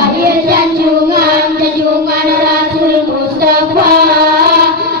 lahir junjungan Rasul Mustafa,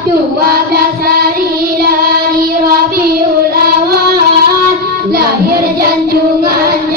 12 hari dari Rabiul Awal, lahir junjungan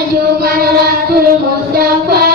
Rasul Mustafa.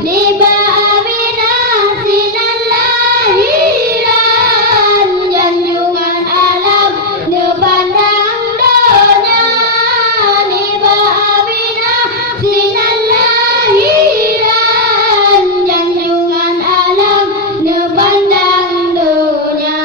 Tiba Aminah sinan lahiran, junjungan alam nepandang donya. Tiba Aminah sinan lahiran, junjungan alam nepandang donya.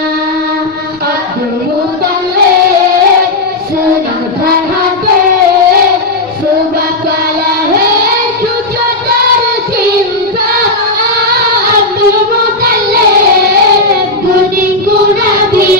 Abdul Muttalib senangkan hati, sebab lahir cucu tercinta. Abdul Muttalib guningku Nabi,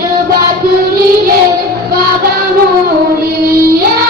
nebatuliye Ka'bah mulia.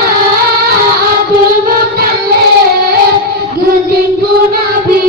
Abdul Muttalib guningku Nabi,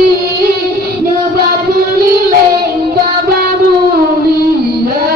nebatuliye Ka'bah mulia.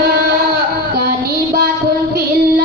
Kanibatun fil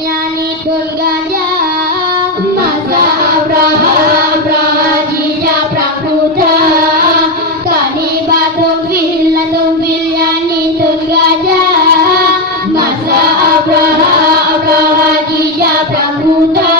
nyanitun gajah, masa Abraha jijak perang kuda. Kanibatun fil nyanitun gajah, masa Abraha jijak perang kuda.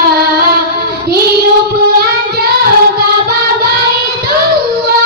Tiup anjur Ka'bah Baitullah,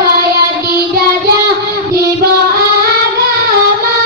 rakyat dijajah dibawa agama.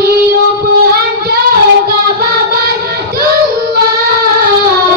Tiup anjur Ka'bah Baitullah,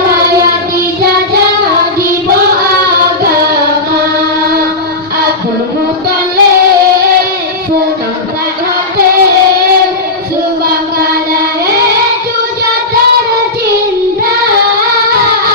rakyat dijajah dibawa agama. Abdul Muttalib senangkan hati, sebab lahir cucu tercinta.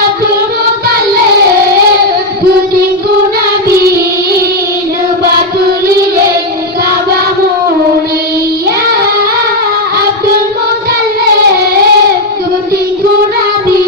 Abdul Muttalib guningku Nabi, nebatuliye Ka'bah mulia. Abdul Muttalib guningku Nabi,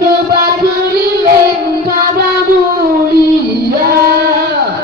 nebatuliye Ka'bah mulia.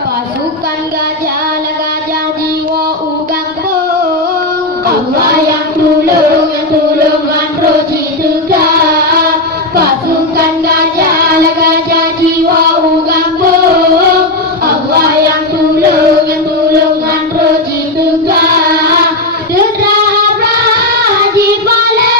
Pasukan gajah jiwa ugang pung, Allah yang tulung androji tegak. Pasukan gajah jiwa ugang pung, Allah yang tulung androji tegak. Dendra Abraha jibale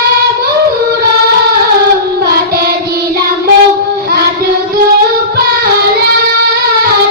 murung, badai di lambung ada kepala.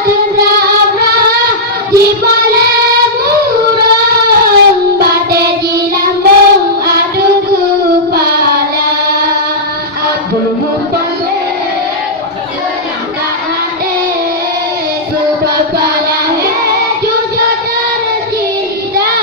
Dendra Abraha jibale murung, badai di lambung ada kepala. Abdul Muttalib senangkan hati, sebab lahir cucu tercinta.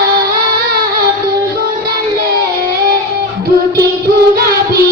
Abdul Muttalib guningku Nabi,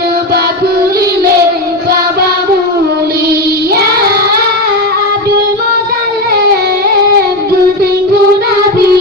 nebatuliye Ka'bah mulia. Abdul Muttalib guningku Nabi,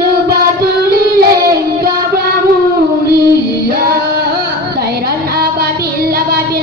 nebatuliye Ka'bah mulia. Khairan ababil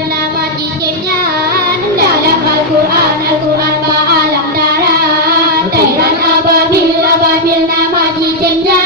nama cicitnya, dalam Al-Quran ba'alam darat. Khairan ababil nama cicitnya,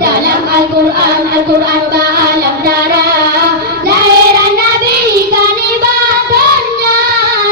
dalam Al-Quran ba'alam darat. Lahiran Nabi kanibatannya,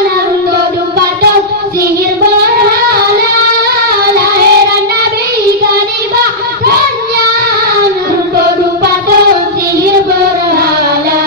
narung dumpatun sihir berhala. Lahiran Nabi kanibatannya, narung dumpatun sihir berhala.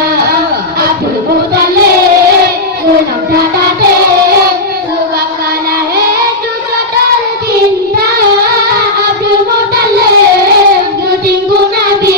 Abdul Muttalib senangkan hati, sebab lahir cucu tercinta. Abdul Muttalib guningku Nabi,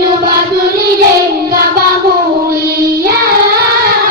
nebatuliye Ka'bah mulia.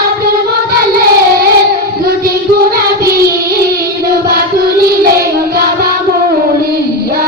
Abdul Muttalib guningku Nabi, nebatuliye Ka'bah mulia.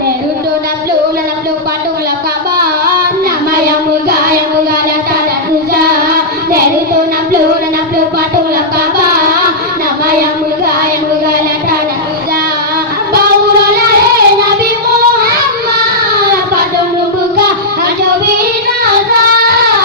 Lerundu nablu padulah Ka'bah, nama yang megah dan tak susah. Lerundu nablu padulah Ka'bah, nama yang megah dan tak susah. Bauru lahir Nabi Muhammad, patung membuka hancur binasa.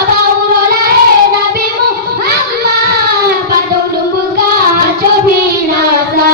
Bauru lahir Nabi Muhammad, patung membuka hancur binasa.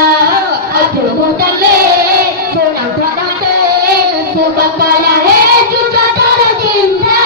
Abdul Muttalib senangkan hati, sebab lahir cucu tercinta.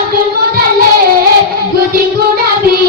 Abdul Muttalib guningku Nabi,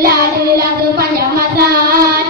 jurulah sepanjang masa.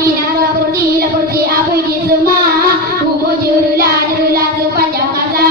Dinaga kursi apa di semua. Umur jurulah sepanjang masa.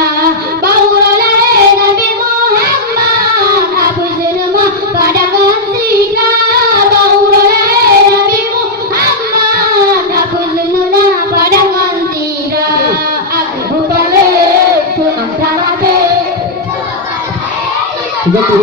Bahulah lahir Nabi Muhammad, apa senama kadangan sika. Bahulah lahir Nabi Muhammad, apa senama kadangan sika. Abu Talib sunang tarate. Abdul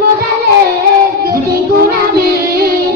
Muttalib ketingku Nabi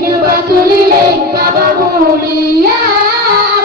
Nubatuliling Kabar mulia.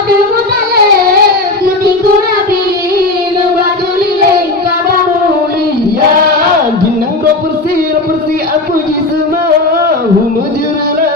Abdul Muttalib ketingku Nabi Nubatuliling Kabar mulia. Ginang dua persi aku jisma.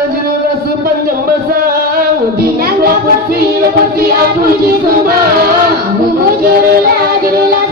Jurulah sepanjang masa. Dinang dua persi aku jisma. Jurulah